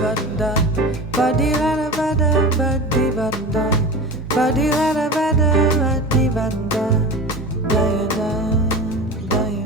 banda, badi la bada, badi banda, badi la bada, badi banda, da da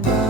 da.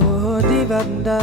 Oh di banda,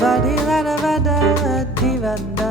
badi la bada, badi banda,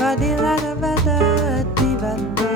badi la bada, badi banda,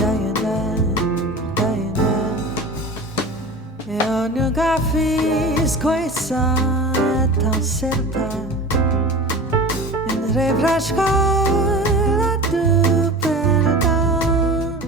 da da da. E ogni capisco e sa tan certa. Revrascola tu perdão.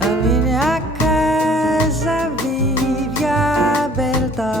A minha casa vive aberta.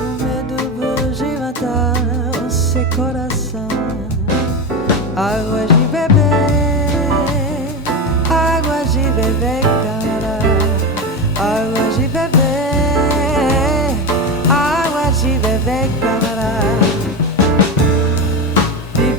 O medo pode matar o seu coração. Água de beber, água de beber, cara. Água de beber, água de beber, cara.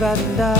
Banda,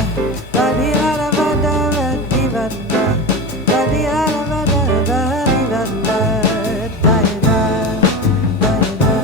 badi la bada, badi banda, badi la bada, badi banda, da da da da.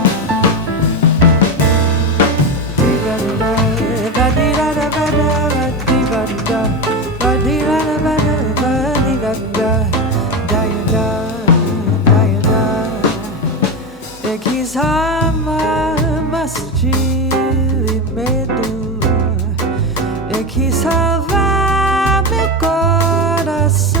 salvar meu coração.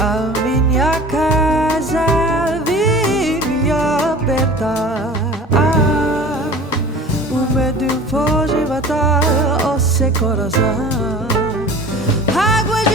A minha casa vive apertar. O medo pode matar o seu coração. Águas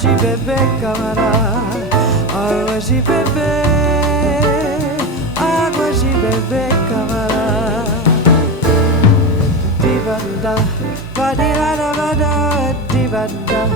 de beber, camarada. Águas de beber, águas de beber, camarada. Divanda, vadirada, vada, divanda,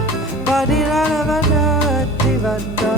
vadirada, vada, divanda,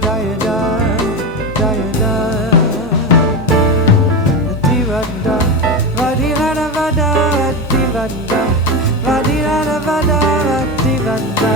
dayada, dayada. Divanda, vadirada, vada, divanda, vadirada, vada, divanda.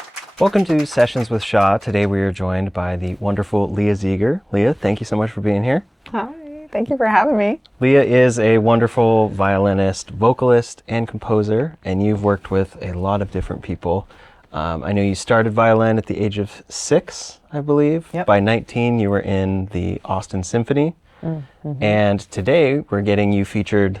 Welcome to Sessions with Shaw. Today we are joined by the wonderful Leah Zeger. Leah, thank you so much for being here. Hi, thank you for having me. Leah is a wonderful violinist, vocalist, and composer, and you've worked with a lot of different people. I know you started violin at the age of 6, I believe. Yep. By 19, you were in the Austin Symphony. Mm-hmm. And today we're getting you featured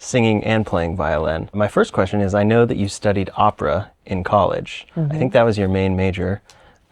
singing and playing violin. My first question is, I know that you studied opera in college. Mm-hmm. I think that was your main major.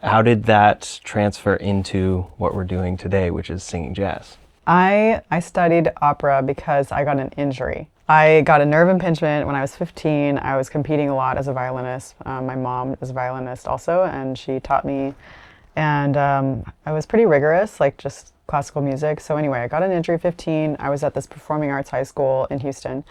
How did that transfer into what we're doing today, which is singing jazz? I studied opera because I got an injury. I got a nerve impingement when I was 15. I was competing a lot as a violinist. My mom is a violinist also, and she taught me. And I was pretty rigorous, like just classical music. So anyway, I got an injury at 15. I was at this performing arts high school in Houston,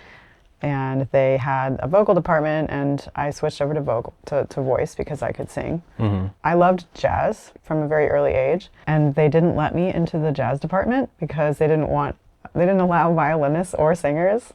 and they had a vocal department, and I switched over to voice because I could sing. Mm-hmm. I loved jazz from a very early age, and they didn't let me into the jazz department because they didn't allow violinists or singers.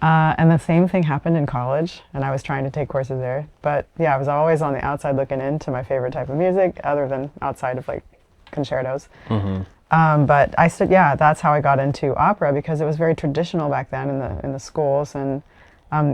And the same thing happened in college, and I was trying to take courses there. But yeah, I was always on the outside looking into my favorite type of music, other than outside of like concertos. Mm-hmm. But that's how I got into opera, because it was very traditional back then in the schools, and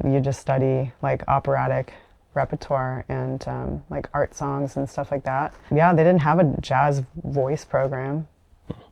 you just study like operatic repertoire and like art songs and stuff like that. Yeah, they didn't have a jazz voice program,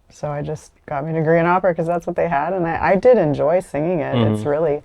so I just got my degree in opera because that's what they had, and I did enjoy singing it. Mm-hmm. It's really,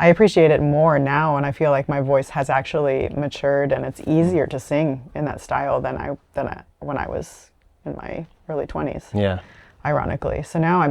I appreciate it more now, and I feel like my voice has actually matured, and it's easier to sing in that style than when I was in my early 20s. Yeah. Ironically. So now I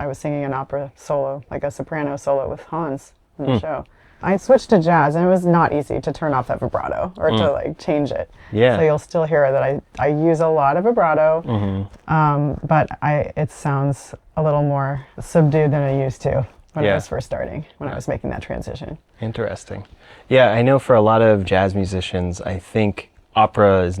was singing an opera solo, like a soprano solo with Hans in the show. I switched to jazz, and it was not easy to turn off that vibrato or to like change it. Yeah. So you'll still hear that I use a lot of vibrato, but it sounds a little more subdued than it used to when I was first starting, when I was making that transition. Interesting. Yeah, I know for a lot of jazz musicians, I think opera is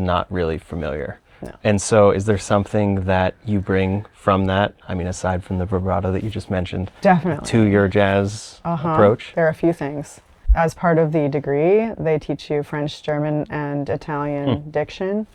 not really familiar. No. And so is there something that you bring from that, I mean, aside from the vibrato that you just mentioned, definitely, to your jazz approach? There are a few things. As part of the degree, they teach you French, German, and Italian diction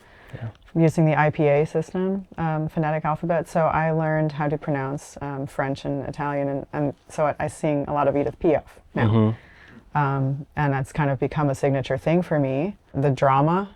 using the IPA system, phonetic alphabet. So I learned how to pronounce French and Italian, and so I sing a lot of Edith Piaf now. Mm-hmm. And that's kind of become a signature thing for me. The drama,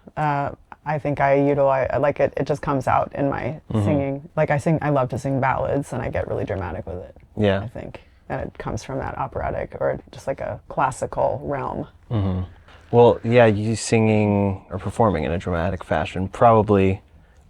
I think I utilize, like it just comes out in my singing. Like I love to sing ballads, and I get really dramatic with it. Yeah. I think. And it comes from that operatic or just like a classical realm. Mm-hmm. Well, yeah, you singing or performing in a dramatic fashion probably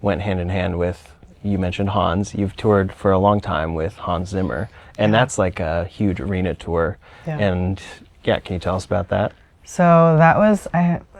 went hand in hand with, you mentioned Hans. You've toured for a long time with Hans Zimmer, and that's like a huge arena tour. Yeah. And yeah, can you tell us about that? So that was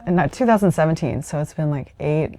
in 2017, so it's been like I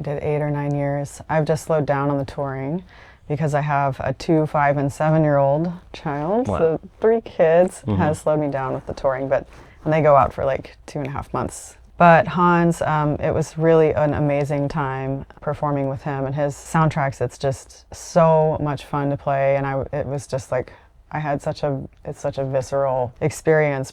did 8 or 9 years. I've just slowed down on the touring because I have a 2, 5, and 7-year-old child. Wow. So 3 kids has slowed me down with the touring, and they go out for like 2.5 months. But Hans, it was really an amazing time performing with him and his soundtracks. It's just so much fun to play, and it was just like, I had such a visceral experience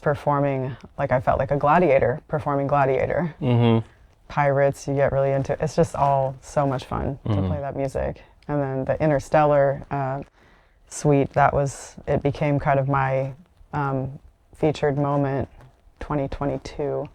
performing. Like I felt like a gladiator performing Gladiator. Mm-hmm. Pirates, you get really into it. It's just all so much fun to play that music. And then the Interstellar suite, it became kind of my featured moment 2022.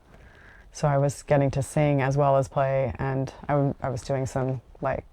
So I was getting to sing as well as play, and I was doing some like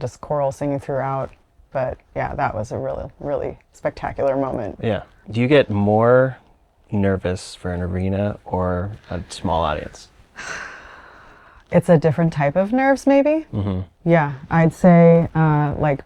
just choral singing throughout. But yeah, that was a really, really spectacular moment. Yeah. Do you get more nervous for an arena or a small audience? It's a different type of nerves, maybe. Mm-hmm. Yeah, I'd say like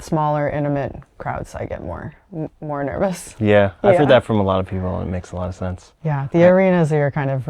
smaller, intimate crowds, I get more nervous. Yeah, I've Yeah. heard that from a lot of people, and it makes a lot of sense. Yeah, the arenas you're kind of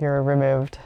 you're removed.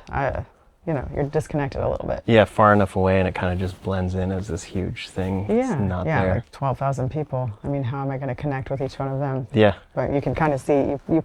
You're disconnected a little bit. Yeah, far enough away, and it kind of just blends in as this huge thing. Yeah, It's not yeah, there. like 12,000 people. I mean, how am I going to connect with each one of them? Yeah. But you can kind of see you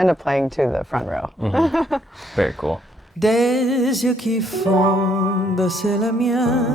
end up playing to the front row. Mm-hmm. Very cool. Des yeux qui font baisser le mien,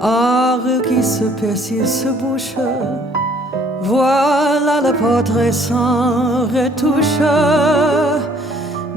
art qui se persille se bouche, voilà le portrait sans retouche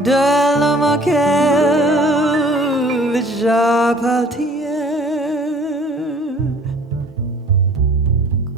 de l'homme auquel j'appartiens.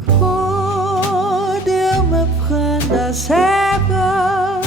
Quand il me prend dans ses bras,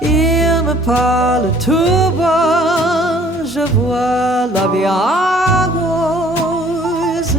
il me parle tout bas, je vois la vie en rose.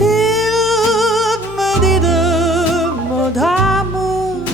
Il me dit de mots d'amour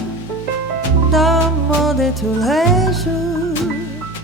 de tous les jours,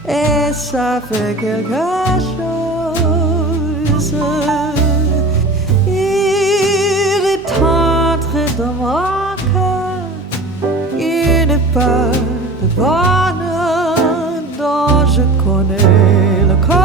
et ça fait quelque chose. Il est entré dans mon cœur une part de bonheur dont je connais la cause.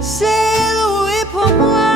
C'est lui pour moi,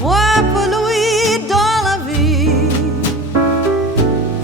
moi pour lui dans la vie.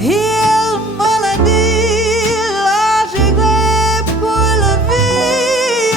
Il me l'a dit, là j'irai pour la vie.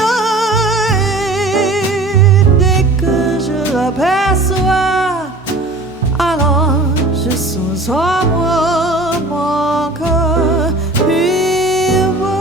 Dès que je l'aperçois, alors je sens en moi mon cœur vivre.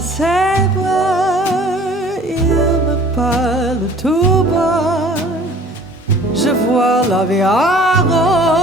ses bras, il me parle tout bas. Je vois la vie en rose.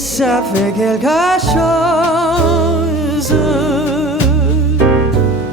ça fait quelque chose.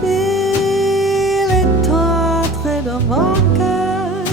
Il est entré dans mon cœur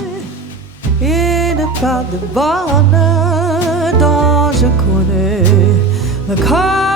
une part de bonheur dont je connais le corps.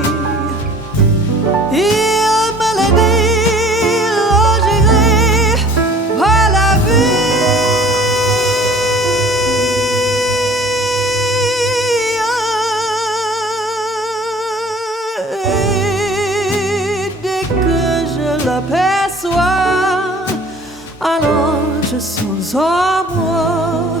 Je sens en moi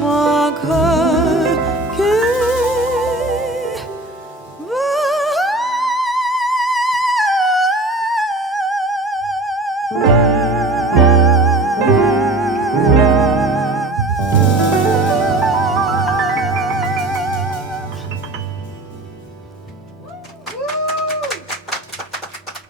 mon cœur qui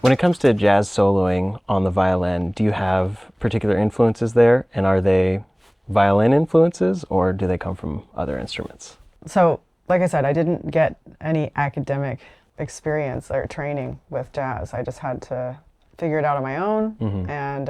When it comes to jazz soloing on the violin, do you have particular influences there? And are they violin influences or do they come from other instruments? So, like I said, I didn't get any academic experience or training with jazz. I just had to figure it out on my own, and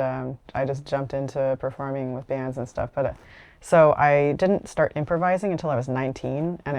I just jumped into performing with bands and stuff. But so I didn't start improvising until I was 19, and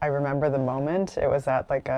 I remember the moment. It was at like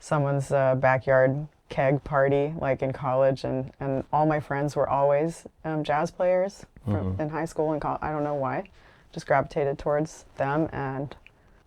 someone's backyard keg party, like in college, and all my friends were always jazz players in high school and college. I don't know why, just gravitated towards them. And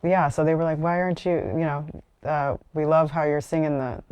yeah, so they were like, why aren't you, we love how you're singing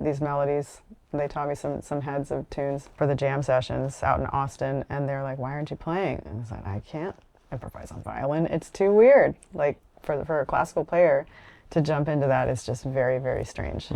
these melodies. And they taught me some heads of tunes for the jam sessions out in Austin, and they're like, why aren't you playing? And I was like, I can't improvise on violin, it's too weird. Like for a classical player to jump into that is just very, very strange.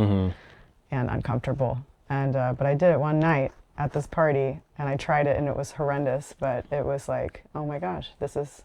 And uncomfortable. And but I did it one night at this party, and I tried it, and it was horrendous, but it was like, oh my gosh, this is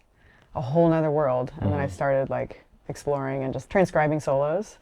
a whole nother world. And then I started like exploring and just transcribing solos.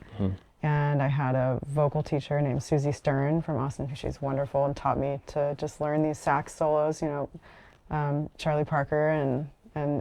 And I had a vocal teacher named Susie Stern from Austin. She's wonderful and taught me to just learn these sax solos, Charlie Parker, and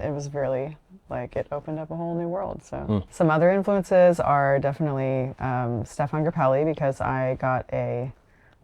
it was really like it opened up a whole new world. So some other influences are definitely Stefan Grappelli, because I got a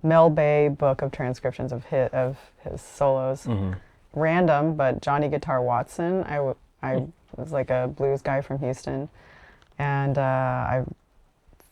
Mel Bay book of transcriptions of his solos. Random, but Johnny Guitar Watson, I was like a blues guy from Houston, and I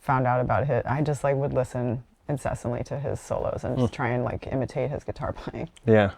found out about it. I just like would listen incessantly to his solos and just try and like imitate his guitar playing. Yeah.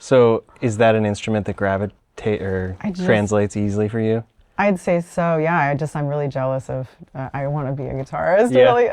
So is that an instrument that translates easily for you? I'd say so, yeah. I'm really jealous of, I want to be a guitarist, really,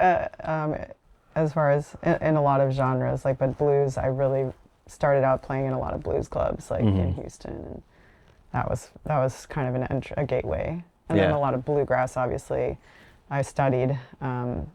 as far as in a lot of genres, like, but blues, I really started out playing in a lot of blues clubs, like in Houston, and that was kind of a gateway. And then a lot of bluegrass, obviously, I studied,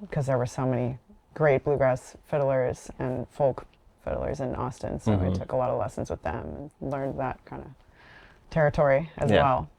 because there were so many great bluegrass fiddlers and folk fiddlers in Austin, so I took a lot of lessons with them and learned that kind of territory as well.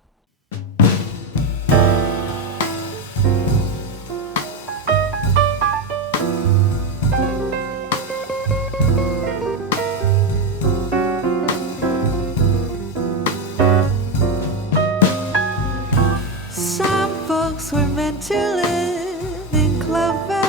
Some folks were meant to live in clover,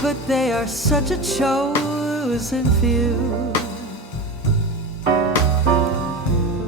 but they are such a chosen few.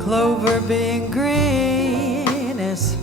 Clover being green is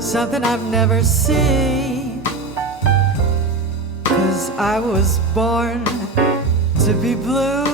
something I've never seen, 'cause I was born to be blue.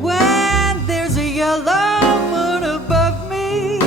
When there's a yellow moon above me,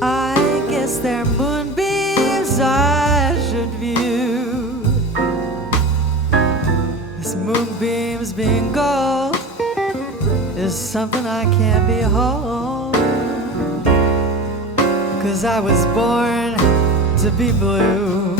I guess they're moonbeams I should view. This moonbeams being gold is something I can't behold, 'cause I was born to be blue.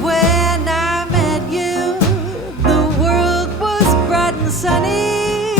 When I met you, the world was bright and sunny.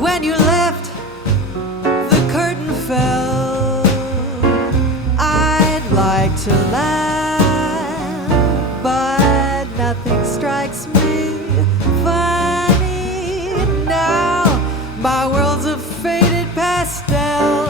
When you left, the curtain fell. like to laugh, but nothing strikes me funny now. My world's a faded pastel.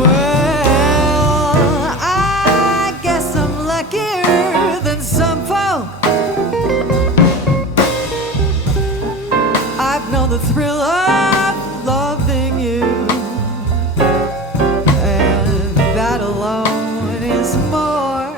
Well, I guess I'm luckier than some folk. I've known the thrill of loving you, and that alone is more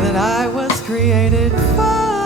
than I was created for,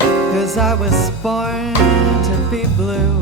'cause I was born to be blue.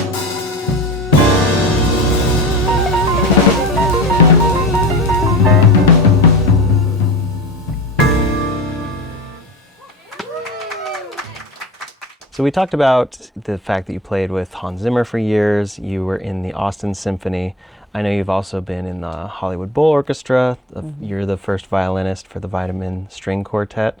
So we talked about the fact that you played with Hans Zimmer for years. You were in the Austin Symphony. I know you've also been in the Hollywood Bowl Orchestra. You're the first violinist for the Vitamin String Quartet.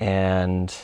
And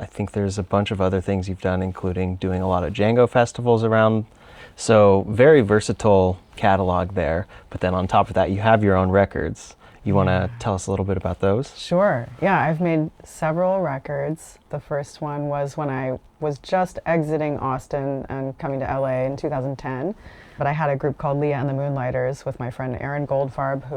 I think there's a bunch of other things you've done, including doing a lot of Django festivals around. So very versatile catalog there. But then on top of that, you have your own records. You want to tell us a little bit about those? Sure. Yeah, I've made several records. The first one was when I was just exiting Austin and coming to LA in 2010. But I had a group called Leah and the Moonlighters with my friend Aaron Goldfarb, who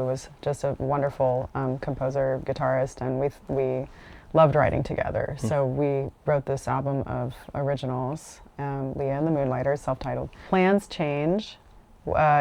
was just a wonderful composer, guitarist, and we loved writing together. So we wrote this album of originals, Leah and the Moonlighters, self-titled. Plans Change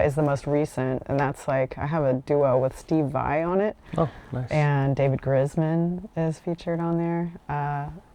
is the most recent, and that's like, I have a duo with Steve Vai on it. Oh, nice. And David Grisman is featured on there.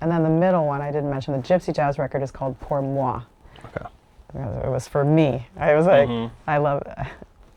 And then the middle one, I didn't mention, the Gypsy Jazz record is called Pour Moi. Okay. It was for me. I was like, I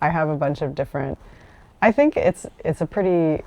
have a bunch of different, I think it's a pretty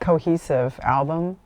cohesive album,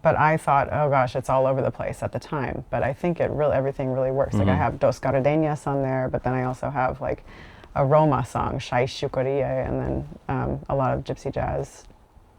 but I thought, oh gosh, it's all over the place at the time. But I think everything really works. Like I have Dos Gardenias on there, but then I also have like a Roma song, Shai Shukurie, and then a lot of gypsy jazz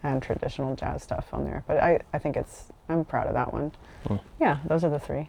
and traditional jazz stuff on there. But I think I'm proud of that one. Yeah, those are the three.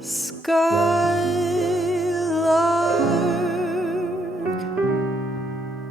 Skylark,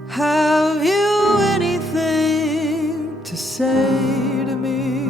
have you anything to say to me?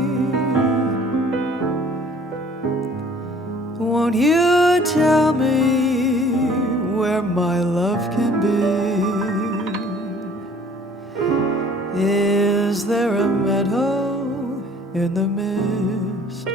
Won't you tell me where my love can be? Is there a meadow in the mist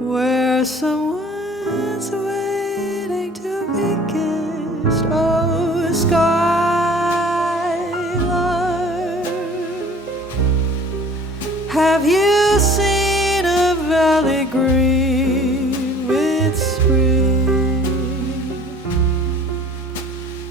where someone's waiting to be kissed? Oh, Skylark, have you seen a valley green with spring,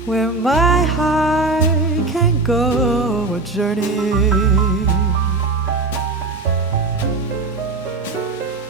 where my heart can go a journeying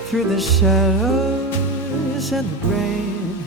through the shadows and the rain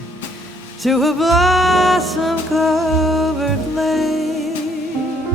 to a blossom-covered lane?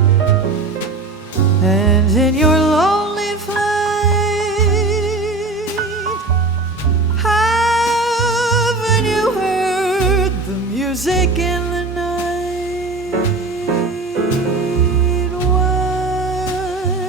And in your lonely flight, haven't you heard the music in the night?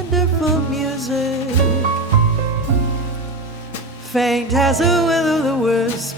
Wonderful music, faint as a will-o'-the-wisp,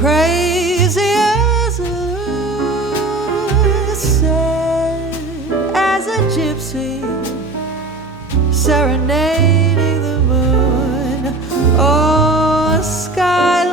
crazy as a loon, sad as a gypsy, serenading the moon. Oh, Skylark,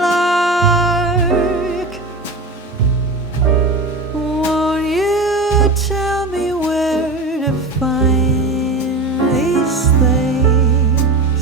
won't you tell me where to find these things?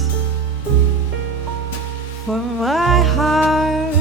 For my heart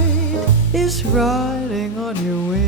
is riding on your wings.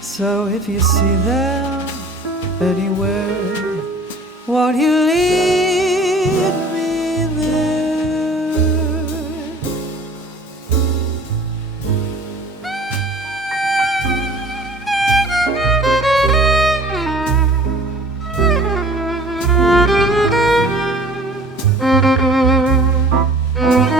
So if you see them anywhere, won't you lead me there?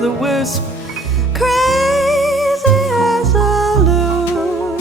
will-o' the wisp, crazy as a loon,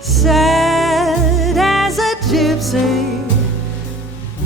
sad as a gypsy,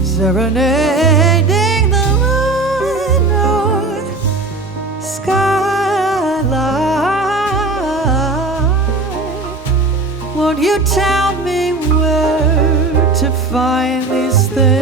serenading the moon, north skyline. Won't you tell me where to find these things?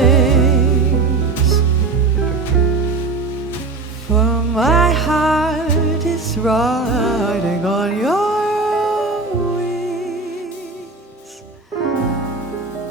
For my heart is riding on your wings.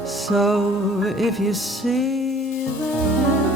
So if you see them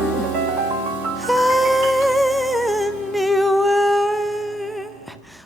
anywhere,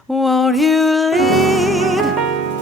won't you lead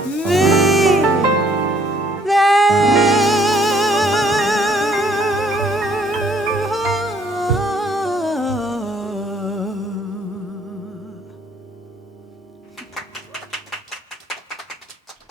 me there?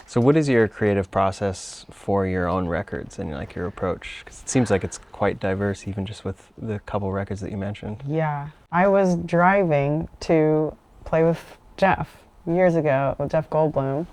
So what is your creative process for your own records and like your approach? 'Cause it seems like it's quite diverse, even just with the couple records that you mentioned. Yeah. I was driving to play with Jeff years ago, with Jeff Goldblum,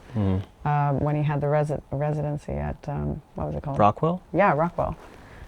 when he had the residency at, what was it called? Rockwell? Yeah, Rockwell.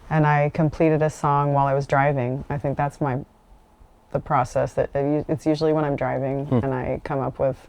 And I completed a song while I was driving. I think that's the process. That it's usually when I'm driving and I come up with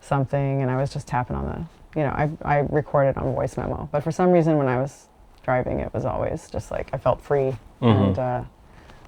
something, and I was just tapping on the, I recorded on voice memo. But for some reason when I was driving, it was always just like I felt free and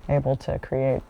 able to create.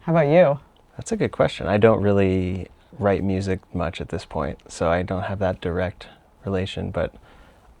How about you? That's a good question. I don't really write music much at this point, so I don't have that direct relation, but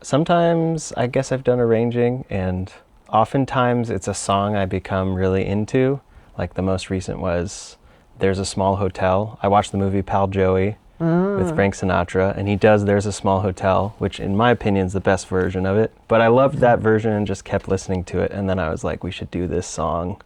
sometimes I guess I've done arranging, and oftentimes it's a song I become really into. Like the most recent was There's a Small Hotel. I watched the movie Pal Joey with Frank Sinatra, and he does There's a Small Hotel, which in my opinion is the best version of it. But I loved that version and just kept listening to it, and then I was like, we should do this song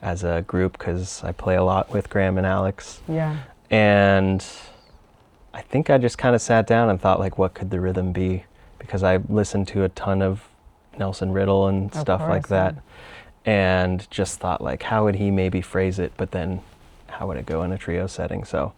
as a group because I play a lot with Graham and Alex. Yeah. And I think I just kind of sat down and thought, like, what could the rhythm be? Because I listened to a ton of Nelson Riddle and stuff like that, and just thought, like, how would he maybe phrase it, but then how would it go in a trio setting? So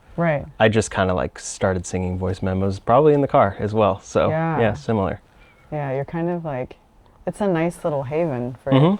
I just kind of like started singing voice memos, probably in the car as well. So yeah, similar. Yeah, you're kind of like, it's a nice little haven for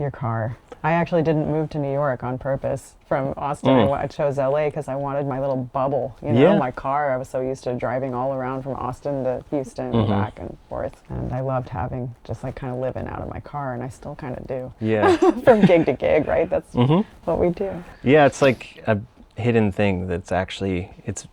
your car. I actually didn't move to New York on purpose from Austin. I chose LA because I wanted my little bubble, my car. I was so used to driving all around from Austin to Houston and back and forth. And I loved having just like kind of living out of my car, and I still kind of do. Yeah. From gig to gig, right? That's what we do. Yeah, it's like a hidden thing that's actually, it's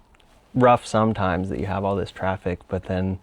rough sometimes that you have all this traffic, but then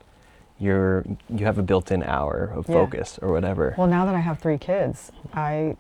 you have a built-in hour of focus or whatever. Well, now that I have 3 kids, I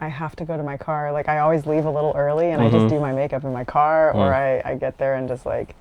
have to go to my car. Like I always leave a little early, and I just do my makeup in my car, or I get there and just like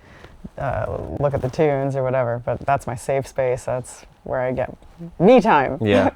look at the tunes or whatever. But that's my safe space. That's where I get me time. Yeah.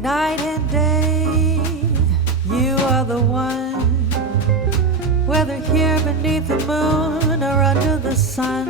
Night and day, you are the one. Whether here beneath the moon or under the sun,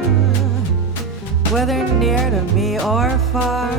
whether near to me or far,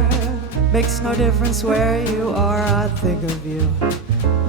makes no difference where you are, I think of you.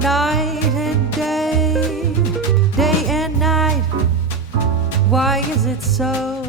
Night and day, day and night, why is it so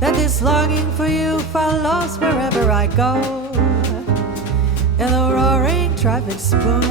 that this longing for you follows wherever I go? In the roaring traffic spoon,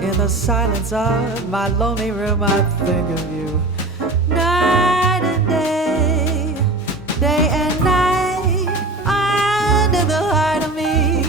in the silence of my lonely room, I think of you. Night and day, day and night, under the light of me.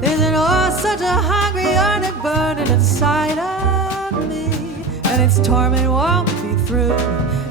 There's such a hungry yearning burning inside of me, and its torment won't be through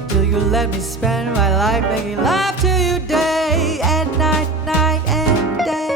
till you let me spend my life making love to you day and night, night and day.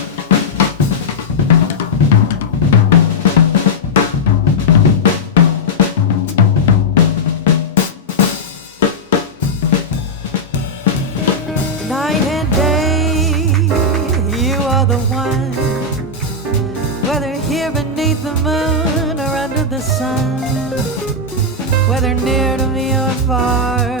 far.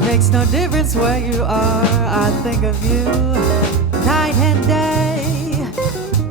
Makes no difference where you are, I think of you. Night and day,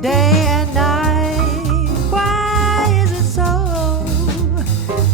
day and night. Why is it so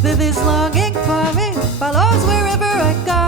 that this longing for me follows wherever I go?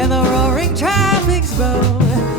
In the roaring traffic's bow,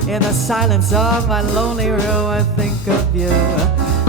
in the silence of my lonely room, I think of you.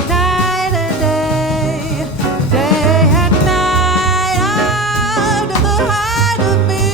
Night and day, day and night. Under the height of me,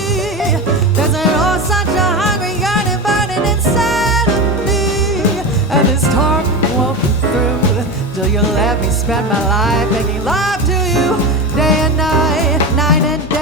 there's an oh such a hungry yearning burning inside of me. And this torment won't be through till you let me spend my life making love to you. Day and night, night and day.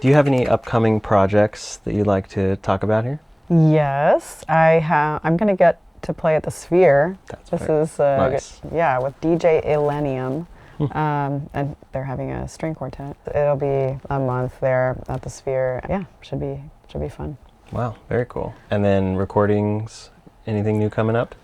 Do you have any upcoming projects that you'd like to talk about here? Yes, I'm going to get to play at the Sphere. This is nice. Yeah, with DJ Illenium, and they're having a string quartet. It'll be a month there at the Sphere. Yeah, should be fun. Wow, very cool. And then recordings, anything new coming up?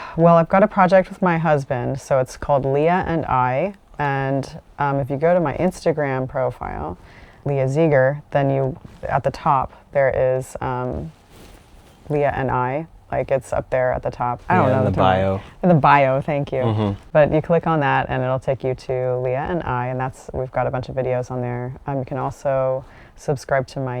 Well, I've got a project with my husband, so it's called Leah and I. And if you go to my Instagram profile, Leah Zeger, then at the top there is Leah and I, like it's up there at the top. I don't know in the bio. In the bio, thank you. But you click on that and it'll take you to Leah and I, and we've got a bunch of videos on there. You can also subscribe to my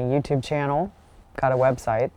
YouTube channel. Got a website.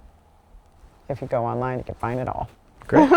If you go online, you can find it all. Great.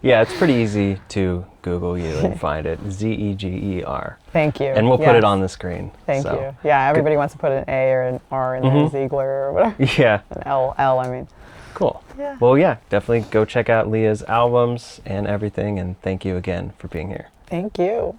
Yeah, it's pretty easy to Google you and find it. Zeger. Thank you. And we'll put it on the screen. Thank you. Yeah, everybody wants to put an A or an R in there, Ziegler or whatever. Yeah. An L, I mean. Cool. Yeah. Well, yeah, definitely go check out Leah's albums and everything, and thank you again for being here. Thank you.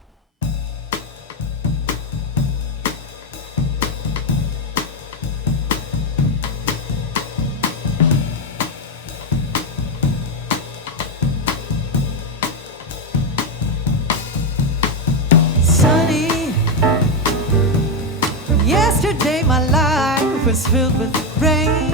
Yesterday my life was filled with rain.